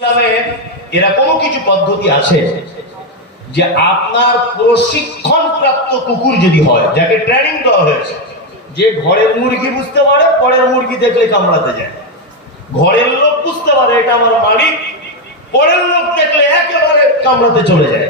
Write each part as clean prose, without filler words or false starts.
ইসলামে এরকমও কিছু পদ্ধতি আছে যে আপনার প্রশিক্ষণপ্রাপ্ত কুকুর যদি হয়, যাকে ট্রেনিং দেওয়া হয়েছে, যে ঘরের মুরগি বুঝতে পারে পরের মুরগি দেখলে কামড়াতে যায়, ঘরের লোক বুঝতে পারে এটা আমার মালিক, পরের লোক দেখলে একেবারে কামড়াতে চলে যায়,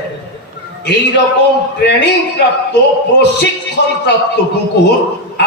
এই রকম ট্রেনিং প্রাপ্ত প্রশিক্ষণ প্রাপ্ত কুকুর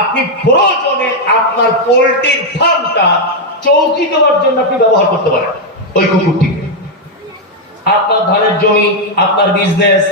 আপনি প্রয়োজনে আপনার পোল্ট্রির ফার্মটা চৌকি দেওয়ার জন্য আপনি ব্যবহার করতে পারেন। ওই কুকুরটিকে আপনার ধানের জমি, আপনার বিজনেস,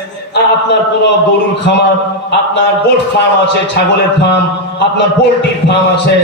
আপনার কোন গরুর খামার, আপনার গোট ফার্ম আছে, ছাগলের ফার্ম, আপনার পোল্ট্রির ফার্ম আছে,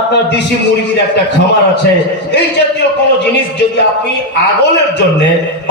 আপনার দেশি মুরগির একটা খামার আছে, এই জাতীয় কোন জিনিস যদি আপনি আগলের জন্য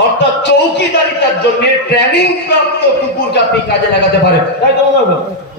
অর্থাৎ চৌকিদারিতার জন্য ট্রেনিং প্রাপ্ত কুকুরকে আপনি কাজে লাগাতে পারেন, তাই তো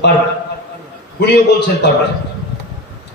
পারবেন। উনিও বলছেন পারবেন,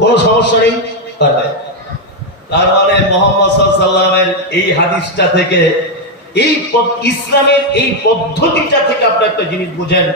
কোনো সমস্যা নেই, পারবেন। তার মানে মুহাম্মদ সাল্লাল্লাহু আলাইহি ওয়াসাল্লামের এই হাদিসটা থেকে, এই ইসলামের এই পদ্ধতিটা থেকে আপনি একটা জিনিস বুঝেন,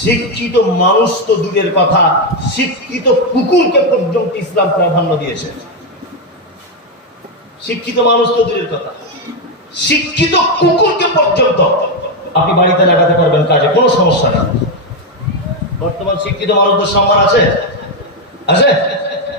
শিক্ষিত মানুষ তো দূরের কথা, শিক্ষিত কুকুরকে পর্যন্ত ইসলাম প্রাধান্য দিয়েছে। শিক্ষিত মানুষ তো দূরের কথা, শিক্ষিত কুকুরকে পর্যন্ত আপনি বাড়িতে লাগাতে পারবেন কাজে, কোনো সমস্যা নেই। বর্তমান শিক্ষিত মানুষদের সম্মান আছে? আছে?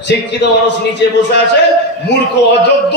শিক্ষিত মানুষ নিচে বসে আছে, মূর্খ অযোগ্য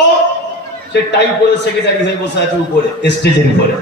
সে টাই পরে সেক্রেটারি হয়ে বসে আছে উপরে স্টেজের উপরে।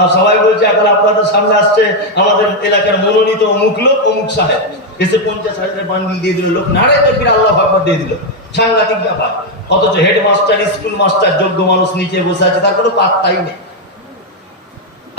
আর সবাই বলছে এখন আপনাদের সামনে আসছে আমাদের এলাকার মনোনীত অমুক লোক, অমুক সাহেব, এসে 50,000 বান্ডিল দিয়ে দিল, লোক নারে তাকবীর আল্লাহু আকবার দিয়ে দিল, সাংঘাতিক ব্যাপার। অথচ হেডমাস্টার, স্কুল মাস্টার, যোগ্য মানুষ নিচে বসে আছে, তার কোনো পাত্তাই নেই।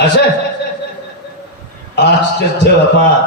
আছে? আশ্চর্য ব্যাপার।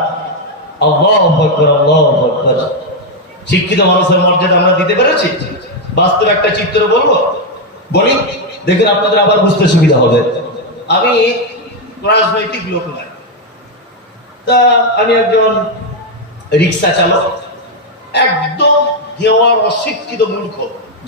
আল্লাহু আকবার, আল্লাহু আকবার। শিক্ষিত মানুষের মর্যাদা আমরা দিতে পেরেছি? বাস্তব একটা চিত্র বলবো, বলি, দেখেন আপনাদের আবার বুঝতে সুবিধা হবে। আমি রাজনৈতিক লোক না, তা আমি একজন রিক্সা চালক, একদম দেওয়ার অশিক্ষিত মূর্খ,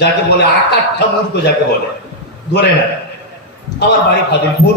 যাকে বলে আকাঠা মূর্খ, যাকে বলে ধরে না। আমার বাড়ি ফাজিলপুর,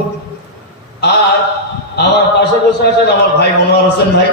আর আমার পাশে বসে আছেন আমার ভাই মনোয়ার হোসেন ভাই,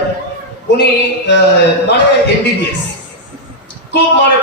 উনি মানে এমবিবিএস, খুব মানে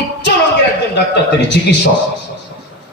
উচ্চ রঙের একজন ডাক্তার, তিনি চিকিৎসক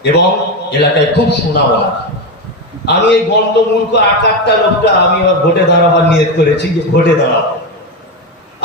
এবং এলাকায় খুব সুনাম। আমি এই গন্ড মূর্খ আকারটা লোকটা আমি আমার ভোটে দাঁড়াবার নিয়ত করেছি, যে ভোটে দাঁড়াবো।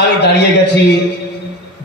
আমি দাঁড়িয়ে গেছি,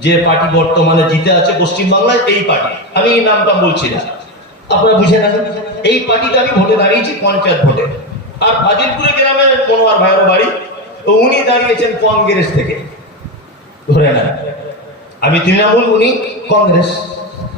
যে পার্টি বর্তমানে জিতে আছে পশ্চিমবাংলায়, এই পার্টি, আমি এই নামটা বলছি না, আপনারা বুঝে নেন, এই পার্টিতে আমি ভোটে দাঁড়িয়েছি, পঞ্চায়েত ভোটে। আর ফাজিলপুরে গ্রামে মনোয়ার ভাইয়ের বাড়ি, তো উনি দাঁড়িয়েছেন কংগ্রেস থেকে, ধরে না, আমি তৃণমূল, উনি কংগ্রেস।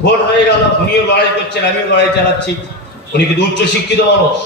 ভোট হয়ে গেল, উনিও লড়াই করছেন, আমিও লড়াই চালাচ্ছি। উনি কিন্তু উচ্চ শিক্ষিত মানুষ,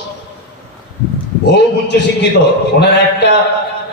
বহু উচ্চ শিক্ষিত, ওনার একটা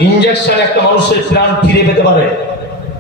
ইনজেকশন একটা মানুষের প্রাণ ফিরে পেতে পারে,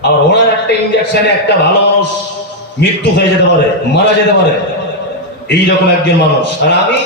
আর ওনার একটা ইনজেকশনে একটা ভালো মানুষ মৃত্যু হয়ে যেতে পারে, মারা যেতে পারে, এইরকম একজন মানুষ। আর আমি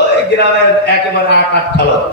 ওই গ্রামের একেবারে আকাঠা লোক।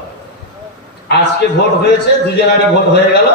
আজকে ভোট হয়েছে, দুজনারই ভোট হয়ে গেল,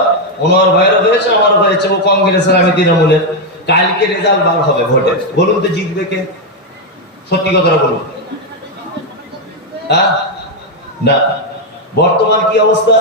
ওনার ভাইয়েরও হয়েছে, আমারও হয়েছে, ও কংগ্রেসের, আমি তৃণমূলের। কালকে রেজাল্ট বার হবে ভোটের, বলুন তো জিতবে কে? সত্যি কথাটা বলুন। হ্যাঁ না, বর্তমান কি অবস্থা?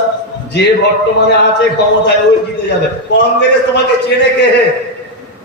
যে বর্তমানে আছে ক্ষমতায়, ওই জিতে যাবে। কংগ্রেস তোমাকে চেনে কে?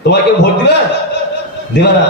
তোমাকে ভোট দিবে? দিবে না।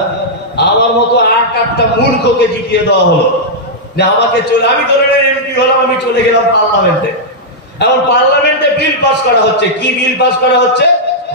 আমার মতো আটটা মূর্খকে জিতিয়ে দেওয়া হলো, আমাকে চলে, আমি ধরে এমপি হলাম, আমি চলে গেলাম পার্লামেন্টে। এখন পার্লামেন্টে বিল পাস করা হচ্ছে। কি বিল পাস করা হচ্ছে?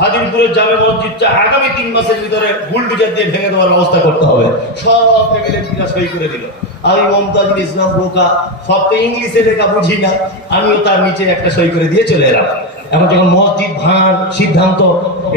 হাজিরপুরের জামে মসজিদটা আগামী 3 মাসের ভিতরে বুলডোজার দিয়ে ভেঙে দেওয়ার ব্যবস্থা করতে হবে। সব ফ্যামিলি এমপিরা সই করে দিল। আমি মমতাজুল ইসলাম বোকা, সব তো ইংলিশে লেখা বুঝি না, আমিও তার নিচে একটা সই করে দিয়ে চলে এলাম। এখন যখন মসজিদ ভাঙার সিদ্ধান্ত,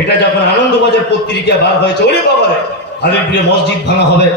এটা যখন আনন্দবাজার পত্রিকা বার হয়েছে, ওরে বাবারে হাজিরপুরে মসজিদ ভাঙা হবে,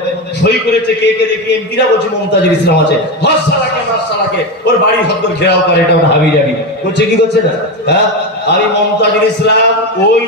সই করেছে কে কে দেখি? এমপিরা। বলছে মমতাজুল ইসলাম আছে, মাসালাকে ওর বাড়ি ভদ্র ঘেরাও করে, এটা ওর হাবি যাবি করছে, কি করছে না? হ্যাঁ, আমি মমতাজুল ইসলাম ওই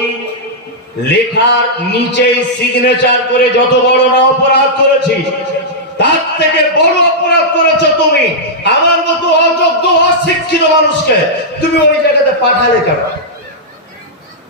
লেখার নিচেই সিগনেচার করে যত বড় না অপরাধ করেছি, তার থেকে বড় অপরাধ করেছো তুমি। আমার মতো অযোগ্য অশিক্ষিত মানুষকে তুমি ওই জায়গাতে পাঠালে কেন?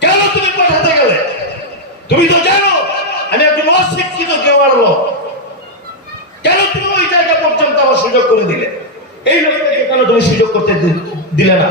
কেন তুমি পাঠাতে গেলে? তুমি তো জানো আমি একজন অশিক্ষিত কেওয়ার লোক, কেন তুমি ওই জায়গা পর্যন্ত আমার সুযোগ করে দিলে? এই লোকটাকে কেন তুমি সুযোগ করতে দিলে না?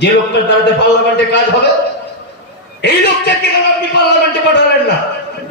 যে লোকটার দ্বারাতে পার্লামেন্টে কাজ হবে, এই লোকটাকে কেন আপনি পার্লামেন্টে পাঠালেন না?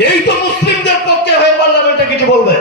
এই তো মুসলিমদের পক্ষে হয়ে পার্লামেন্টে কিছু বলবে।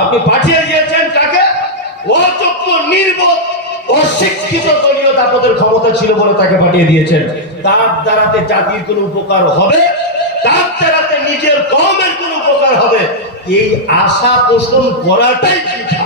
আপনি পাঠিয়ে দিয়েছেন কাকে? অযোগ্য, নির্বোধ, অশিক্ষিত দলীয় তাপদের ক্ষমতা ছিল বলে তাকে পাঠিয়ে দিয়েছেন। তার দ্বারাতে জাতির কোনো উপকার হবে, তার দ্বারাতে নিজের কওমের কোনো উপকার হবে, এই আশা পোষণ করাটাই বৃথা।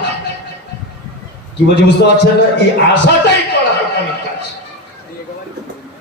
কি বলছি বুঝতে পারছেন না? এই আশাটাই করা বোকামির কাজ।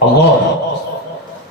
আল্লাহ,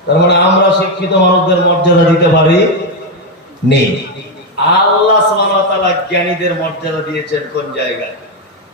তার মানে আমরা শিক্ষিত মানুষদের মর্যাদা দিতে পারি নেই। আল্লাহ সুবহানাহু ওয়া তাআলা জ্ঞানীদের মর্যাদা দিয়েছেন কোন জায়গায়?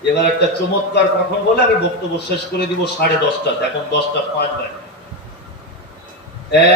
এবার একটা চমৎকার কথা বলে আমি বক্তব্য শেষ করে দিব 10:30টাতে। এখন 10:05 বাজে।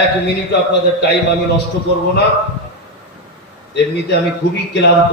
1 মিনিট আপনাদের টাইম আমি নষ্ট করব না। এমনিতে আমি খুবই ক্লান্ত,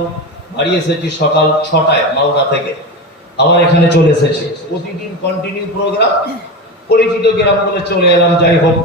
বাড়ি এসেছি সকাল 6টায় মালদা থেকে, আবার এখানে চলে এসেছি। প্রতিদিন কন্টিনিউ প্রোগ্রাম, পরিচিত গ্রাম বলে চলে এলাম। যাই হোক,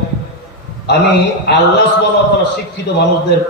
আমি আল্লাহ সুবহানাহু ওয়া তাআলা শিক্ষিত মানুষদের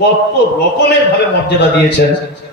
কত রকমের ভাবে মর্যাদা দিয়েছেন,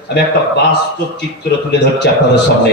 আমি একটা বাস্তব চিত্র তুলে ধরছি আপনাদের সামনে।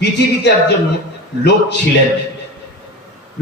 পৃথিবীতে একজন লোক ছিলেন,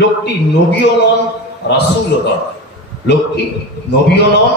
লোকটি নবীও নন, রাসূলও নন। লোকটি নবীও নন,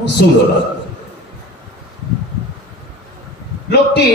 রাসূলও নন। লোকটি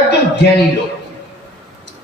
একজন জ্ঞানী লোক।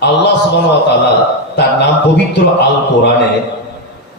আল্লাহ সুবহানাহু ওয়া তাআলা তার নাম পবিত্র আল কোরআনে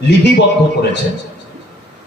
লিপিবদ্ধ করেছেন।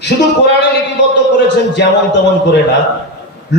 শুধু কোরআনে লিপিবদ্ধ করেছেন যেমন তেমন করে না,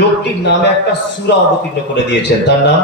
লোকটির নামে একটা সূরা অবতীর্ণ করে দিয়েছেন। তার নাম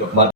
লোকমান।